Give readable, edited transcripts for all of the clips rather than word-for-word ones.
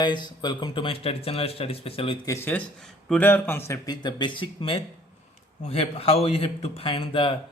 Guys, welcome to my study channel Study Special with KCS. Today our concept is the basic math. How you have to find the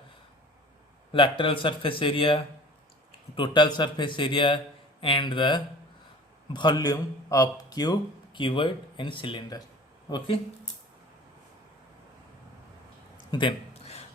lateral surface area, total surface area, and the volume of cube, cuboid, and cylinder. Okay. Then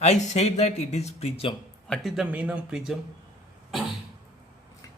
I said that it is prism. What is the meaning of prism?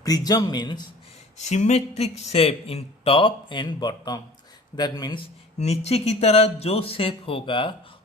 Prism means symmetric shape in top and bottom. That means नीचे की तरह जो shape होगा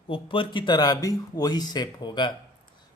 ऊपर की तरह भी वही शेप होगा.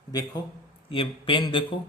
देखो ये पेन देखो,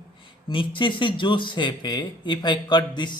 नीचे से जो शेप है, if I cut this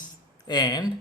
and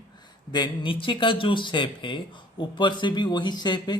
then नीचे का जो शेप है ऊपर से भी वही शेप है.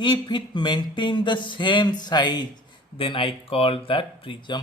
If it maintain the same size then I call that prism.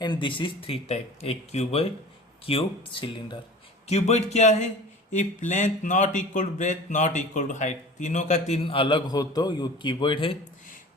And this is three type, a cuboid, cube, cylinder. Cuboid क्या है? If length not equal to breadth not equal to height, तीनों का तीन अलग हो तो ये cuboid है.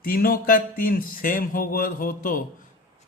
तीनों का तीन सेम हो तो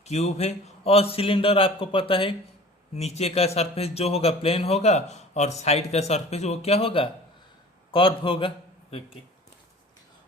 क्यूब है. और सिलेंडर आपको पता है नीचे का सरफेस जो होगा प्लेन होगा और साइड का सरफेस वो क्या होगा? कर्व होगा. Okay,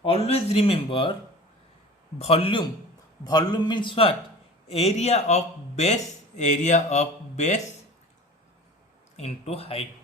always remember volume. Volume means what? Area of base into height.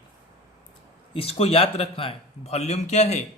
इसको याद रखना है. वॉल्यूम क्या है?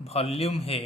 वॉल्यूम है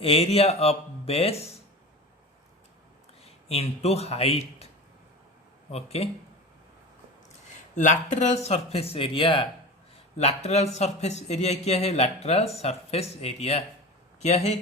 area of base into height. Okay. Lateral surface area. Lateral surface area क्या है? लैटरल सरफेस एरिया क्या है?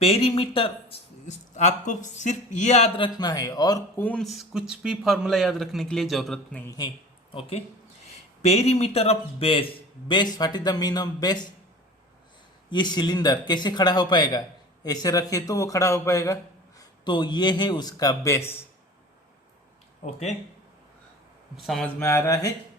पेरीमीटर. आपको सिर्फ ये याद रखना है और कुछ भी फॉर्मूला याद रखने के लिए जरूरत नहीं है. Okay. Perimeter of base. Base, what is the mean of base? ये सिलेंडर कैसे खड़ा हो पाएगा? ऐसे रखे तो वो खड़ा हो पाएगा. तो ये है उसका बेस. ओके, समझ में आ रहा है?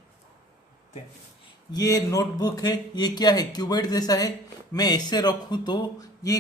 ये नोटबुक है, ये क्या है? क्यूबॉइड जैसा है. मैं ऐसे रखूं तो ये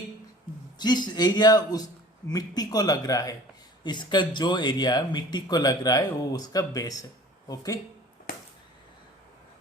जिस एरिया उस मिट्टी को लग रहा है, इसका जो एरिया मिट्टी को लग रहा है वो उसका बेस है. Okay.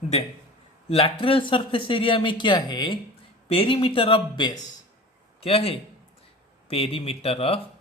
Then lateral surface area में क्या है? Perimeter of base. क्या है? Perimeter of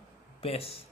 base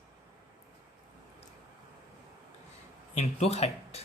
into height.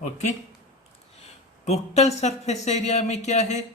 Okay. Total surface area में क्या है?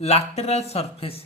Lateral surface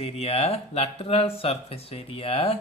area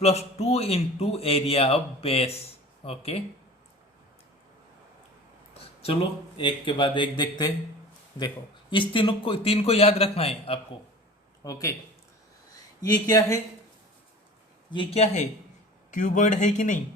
plus 2 into area of base. Okay. चलो एक के बाद एक देखते हैं. देखो इस तीन को याद रखना है आपको. ओके. ये क्या है? ये क्या है? क्यूबॉइड है कि नहीं?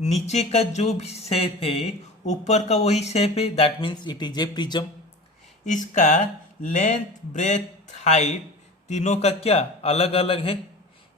नीचे का जो भी शेप है ऊपर का वही शेप है. That means it is a prism. इसका लेंथ, ब्रेथ, हाइट तीनों का क्या अलग अलग है,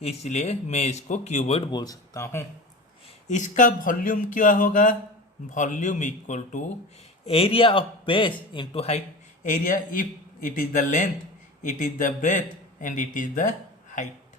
इसलिए मैं इसको क्यूबॉइड बोल सकता हूं. इसका वॉल्यूम क्या होगा? Volume equal to area of base into height. Area if it is the length, it is the breadth and it is the height.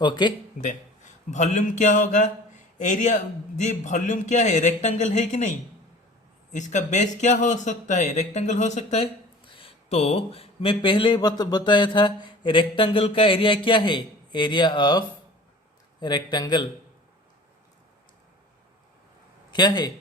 Okay. Then volume क्या होगा? एरिया. ये वॉल्यूम क्या है? रेक्टेंगल है कि नहीं? इसका बेस क्या हो सकता है? रेक्टेंगल हो सकता है. तो मैं पहले बताया था रेक्टेंगल का एरिया क्या है? एरिया ऑफ रेक्टेंगल क्या है?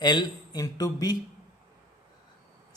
L into B.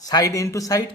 Side into side.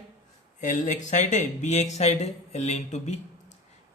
L एक साइड है, B एक साइड है. L into B,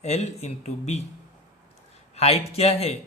L into B. Height क्या है?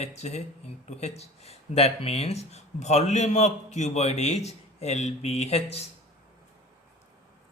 H है into H. That means volume of cuboid is LBH.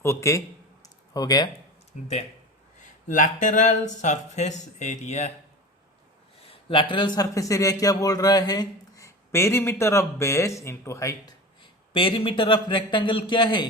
Okay, हो गया. Then lateral surface area. Lateral surface area क्या बोल रहा है? Perimeter of base into height. Perimeter of rectangle क्या है?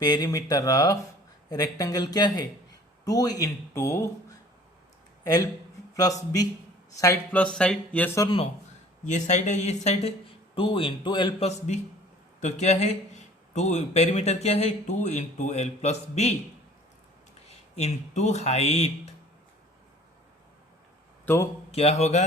पेरीमीटर ऑफ रेक्टेंगल क्या है? 2 into L plus B. Side plus side, yes और नो? ये साइड है, ये साइड है. 2 इंटू L प्लस बी. तो क्या है? 2 पेरीमीटर क्या है? 2 into L plus B into height. तो क्या होगा?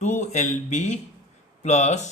2LB प्लस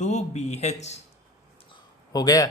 2BH हो गया।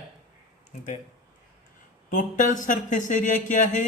टोटल सरफेस एरिया क्या है?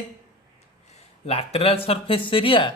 Lateral surface area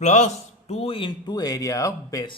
plus 2 into area of base.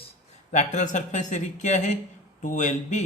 Lateral surface area क्या है? 2LB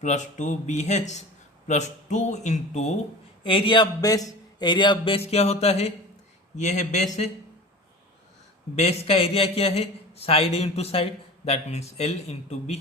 plus 2BH plus 2 into area of base. Area of base क्या होता है? ये है बेस है। बेस का एरिया क्या है? Side into side, that means L into B.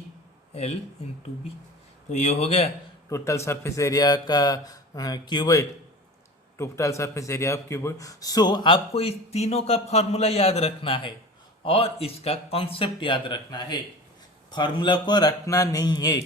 L into B. तो ये हो गया टोटल सरफेस एरिया का cuboid. Total surface area of cuboid. So आपको इस तीनों का फॉर्मूला याद रखना है और इसका कॉन्सेप्ट याद रखना है। फॉर्मूला को रटना नहीं है।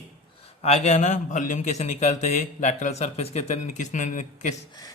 आ गया ना? वॉल्यूम कैसे निकालते हैं, लैटरल सरफेस के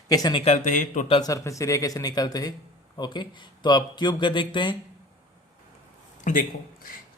कैसे निकालते हैं, टोटल सरफेस एरिया कैसे निकालते हैं। ओके, तो आप क्यूब का देखते हैं। देखो,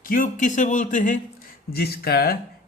क्यूब किसे बोलते हैं? जिसका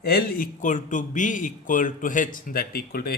L equal to B equal to H that equal to A।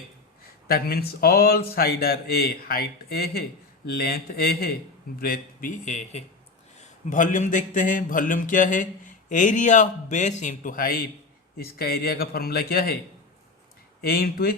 That means all side are A। Height A है, लेंथ A है, ब्रेथ भी A है। वॉल्यूम देखते हैं। वॉल्यूम क्या है? Area of base into height. इसका एरिया का फॉर्मूला क्या है? A into A.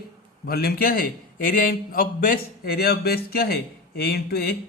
वॉल्यूम क्या है? Area of base. Area of base क्या है? A into A.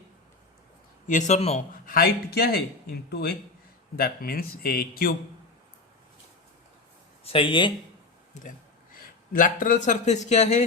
ये सर नो। हाइट क्या है? Into A, that means A cube. सही है। देन लैटरल सरफेस क्या है?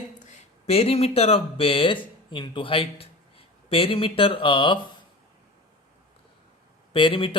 Perimeter of base into height. Perimeter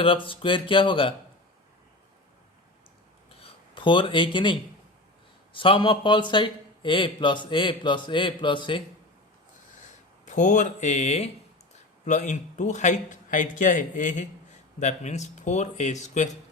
of square क्या होगा? 4A की नहीं, sum of all side A plus A plus A plus A। 4A plus into height. Height क्या है? A है, that means 4A square.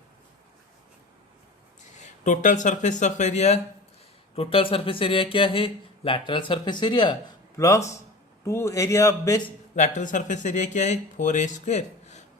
Total surface of area. Total surface area क्या है? Lateral surface area plus 2 area of base. Lateral surface area क्या है? 4A square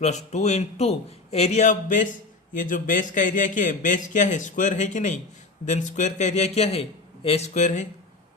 plus 2 into area of base. ये जो base का एरिया क्या है? बेस क्या है? स्क्वायर है कि नहीं? देन स्क्वायर का एरिया क्या है? A स्क्वायर है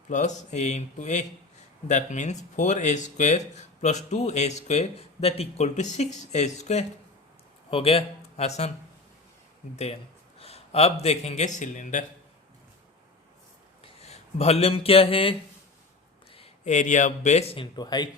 plus A into A, that means 4A square plus 2A square that equal to 6A square. हो गया आसान। देन अब देखेंगे सिलेंडर। वॉल्यूम क्या है? Area of base into height.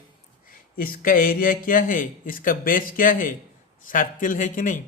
इसका एरिया क्या है? इसका बेस क्या है? सर्किल है कि नहीं?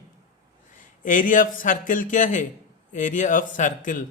एरिया ऑफ सर्किल क्या है? Area of circle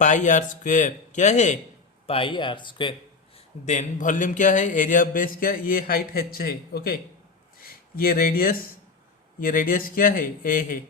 pi r square. क्या है? Pi r square. Then volume क्या है? एरिया ऑफ बेस क्या? ये हाइट h है। ओके, ये रेडियस क्या है? a है।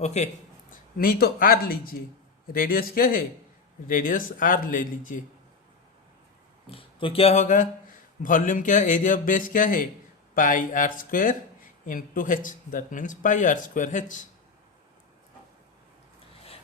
ओके, नहीं तो r लीजिए। रेडियस क्या है? रेडियस r ले लीजिए। तो क्या होगा? वॉल्यूम क्या? एरिया ऑफ बेस क्या है? Pi r square into h, that means pi r square h।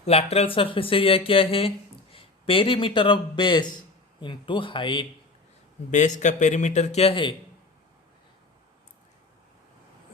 Lateral surface area क्या है? Perimeter of base into height. Base का पेरीमीटर क्या है?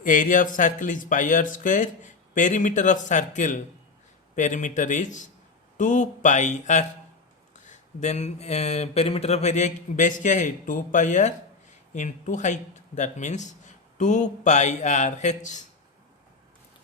Area of circle is pi r square. Perimeter of circle, perimeter is 2 pi r. Then perimeter of area base क्या है? 2 pi r into height, that means 2 pi r h।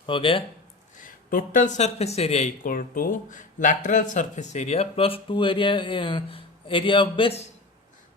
हो गया। Total surface area equal to lateral surface area plus 2 area of base.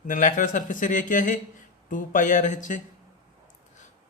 Then lateral surface area क्या है? 2 pi r h है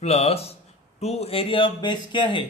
plus 2 area of base क्या है?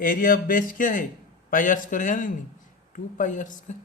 Area of base क्या है? Pi r square है नहीं? 2 पाई आर स्क्वायर।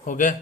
हो गया।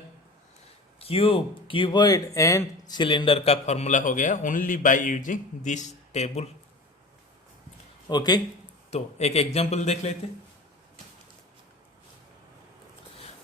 क्यूबॉइड एंड सिलेंडर का फॉर्मूला हो गया only by using this table. Okay, तो एक एग्जांपल देख लेते।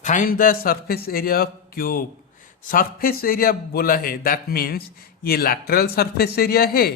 Find the surface area of cube. Surface area बोला है, दैट मीन्स ये लैटरल सरफेस एरिया है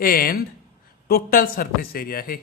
एंड टोटल सरफेस एरिया है।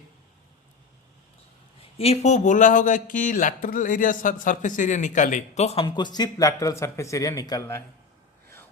इफ वो बोला होगा कि लैटरल एरिया सरफेस एरिया निकाले तो हमको सिर्फ लैटरल सरफेस एरिया निकालना है।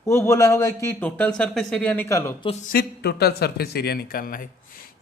वो बोला होगा कि टोटल सरफेस एरिया निकालो तो सिर्फ टोटल सरफेस एरिया निकालना है।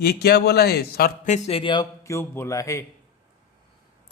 ये क्या बोला है? सरफेस एरिया ऑफ क्यूब बोला है।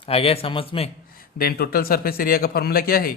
आ गया समझ में? देन टोटल सरफेस एरिया का फॉर्मूला क्या है?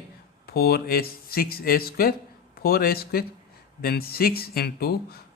6A square 4A square. Then 6 into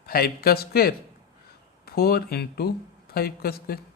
5 का स्क्वायर 4 इंटू 5 का स्क्वायर।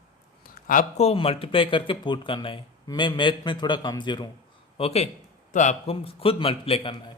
आपको मल्टीप्लाई करके पुट करना है। मैं मैथ में थोड़ा कमजोर हूँ, ओके, तो आपको खुद मल्टीप्लाई करना है।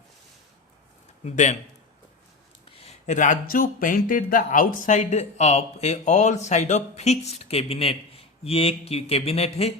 Then Raju painted the outside of a all side of fixed cabinet. ये एक कैबिनेट है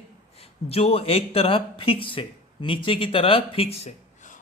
जो एक तरह फिक्स है, नीचे की तरह फिक्स है,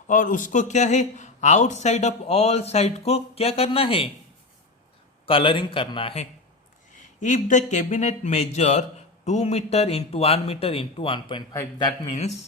और उसको क्या है, आउटसाइड ऑफ ऑल साइड को क्या करना है, कलरिंग करना है। If the cabinet measure 2 metre into 1 metre into 1.5, that means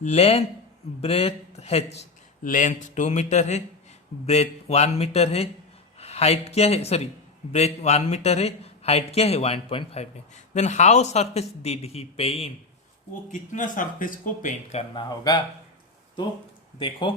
length breadth h, length 2 metre है, ब्रेथ 1 मीटर है, हाइट क्या है, सॉरी, ब्रेथ 1 मीटर है, हाइट क्या है 1.5 है। Then how surface did he paint, वो कितना सरफेस को पेंट करना होगा। तो देखो,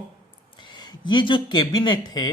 ये जो कैबिनेट है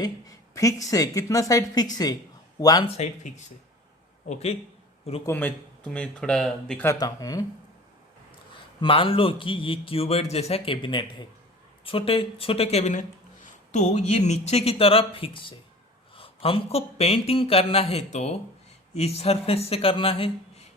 फिक्स है, कितना साइड फिक्स है, वन साइड फिक्स है, ओके। रुको मैं तुम्हें थोड़ा दिखाता हूँ। मान लो कि ये क्यूबॉइड जैसा कैबिनेट है, छोटे छोटे कैबिनेट, तो ये नीचे की तरफ फिक्स है। हमको पेंटिंग करना है तो इस सरफेस से करना है,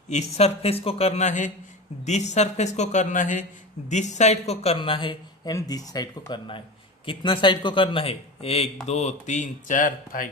इस सरफेस को करना है, दिस सरफेस को करना है, दिस साइड को करना है, एंड दिस साइड को करना है। कितना साइड को करना है, 1 2 3 4 5,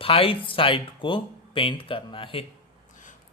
5 साइड को पेंट करना है।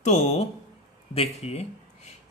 तो देखिए,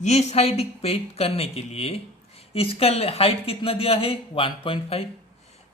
ये साइड पेंट करने के लिए इसका हाइट कितना दिया है 1.5,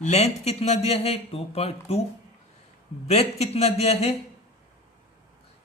लेंथ कितना दिया है 2.2, ब्रेथ कितना दिया है,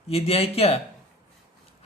ये दिया है क्या,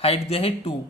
हाइट दिया है 2,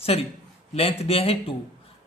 सॉरी, लेंथ दिया है 2,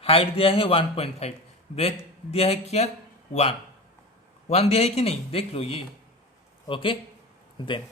हाइट दिया है 1.5, ब्रेथ दिया है क्या 1, 1 दिया है कि नहीं, देख लो ये, ओके। देन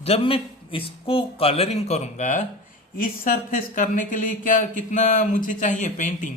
जब मैं इसको कलरिंग करूंगा, इस सरफेस करने के लिए क्या कितना मुझे चाहिए पेंटिंग,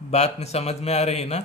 बात में समझ में आ रही है ना।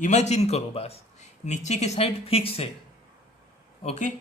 इमेजिन करो बस, नीचे की साइड फिक्स है, ओके।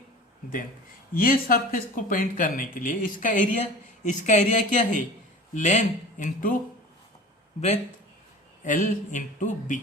देन ये सरफेस को पेंट करने के लिए इसका एरिया क्या है, length into breadth L into B,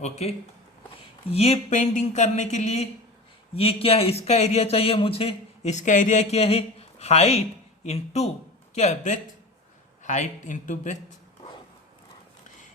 okay. ये पेंटिंग करने के लिए ये क्या है, इसका एरिया चाहिए मुझे, इसका एरिया क्या है, हाइट इंटू क्या, ब्रेथ, हाइट इंटू ब्रेथ।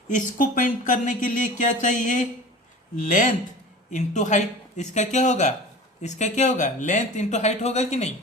इसको पेंट करने के लिए क्या चाहिए, लेंथ इंटू हाइट, इसका क्या होगा, इसका क्या होगा, लेंथ इंटू हाइट होगा कि नहीं,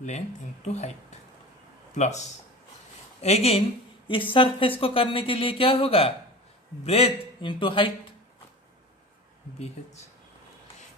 length into height, plus again इस सरफेस को करने के लिए क्या होगा, ब्रेथ इंटू हाइट, BH।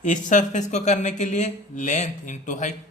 इस सरफेस को करने के लिए length into height,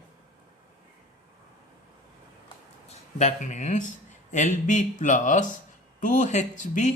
that means LB plus 2HB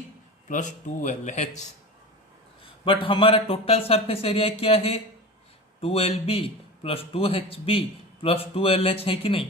plus 2LH। But हमारा टोटल सरफेस एरिया क्या है, 2LB plus 2HB plus 2LH है कि नहीं।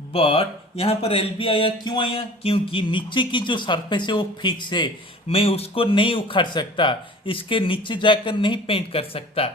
बट यहाँ पर LB आया, क्यों आया, क्योंकि नीचे की जो सरफेस है वो फिक्स है, मैं उसको नहीं उखाड़ सकता, इसके नीचे जाकर नहीं पेंट कर सकता,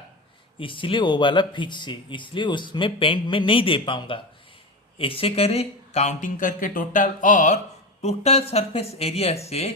इसलिए वो वाला फिक्स है, इसलिए उसमें पेंट में नहीं दे पाऊंगा। ऐसे करें काउंटिंग करके टोटल, और टोटल सरफेस एरिया से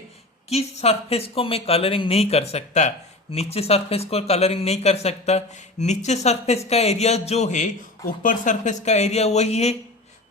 किस सरफेस को मैं कलरिंग नहीं कर सकता, नीचे सरफेस को कलरिंग नहीं कर सकता। नीचे सरफेस का एरिया जो है ऊपर सरफेस का एरिया वही है।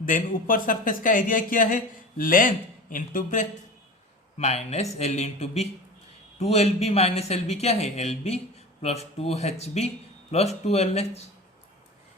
देन ऊपर सरफेस का एरिया क्या है, length into breadth minus L into B, 2LB minus LB क्या है, LB plus 2HB plus 2LH।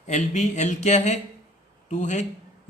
LB L क्या है, 2 है,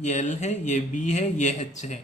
ये L है, ये B है, ये H है,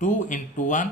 2 into 1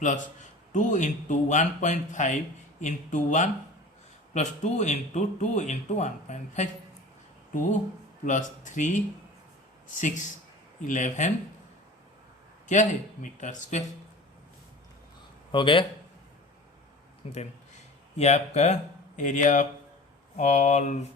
plus 2 into 1.5 into 1 plus 2 into 2 into 1.5, 2 plus 3 6 11 क्या है, मीटर स्क्वायर हो गया। देन ये आपका area of all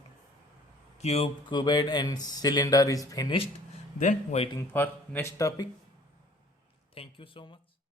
cube, cuboid and cylinder is finished. Then waiting for next topic. Thank you so much.